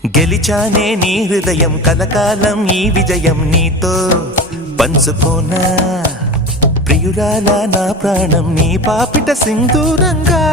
గెలిచానే నీ హృదయం కలకాలం ఈ విజయం నీతో పంచుకోనా ప్రియురాల నా ప్రాణం నీ పాపిట సింధూరంగా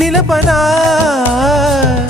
నిలపనా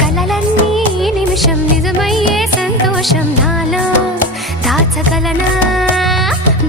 కలలన్నీ నిమిషం నిజమయ్యే సంతోషం నాలో దాచగలనా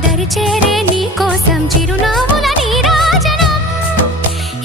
దరిచేరే నీ కోసం చిరునవ్వుల నీరాజనం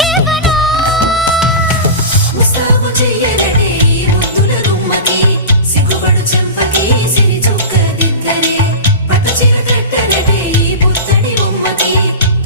ఇవ్వనా ముస్తాబు చెయ్యలనే ఈ ముద్దుల గుమ్మకి సిగ్గుపడు చెంపకి సిరి చుక్కదిద్దరే పట్టు చీర కట్టలనే ఈ పుత్తడి బొమ్మకి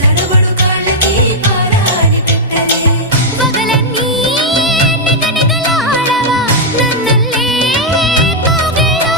తడబడు కాళ్ళకి పారాడి పెట్టలే పగలన్నీ నిగనిగలాడవా నన్నల్లే కోగిలో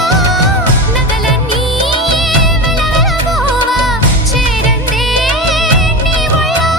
నగలన్నీ వెలవెలబోవా చేరందే నీ ఒళ్ళో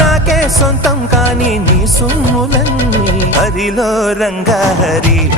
నాకే సొంతం కాని నీ సొమ్ములన్నీ హరిలో రంగా హరి